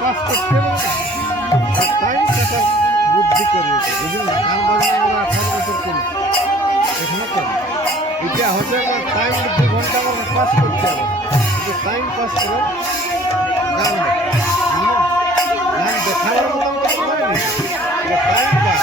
পাস করতে টাইম কাটার বুদ্ধি করিয়েছে, বুঝলেন না? গান বাজনা আমরা 18 বছর করি, এখনো করি। এটা হচ্ছে আমার টাইম 2 ঘন্টা আমার পাস করতে হবে, টাইম পাস করে গান গান দেখাবার মতো টাইম পাস।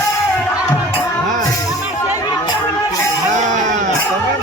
হ্যাঁ হ্যাঁ তবে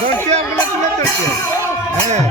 দরকার বলে তুলে দরকার। হ্যাঁ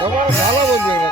তোমার ভালো বলবে না,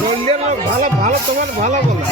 চললেন ভালো ভালো, তোমার ভালো বলা,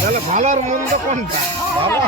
তাহলে ভালো আর মন্দ কোনটা? ভালো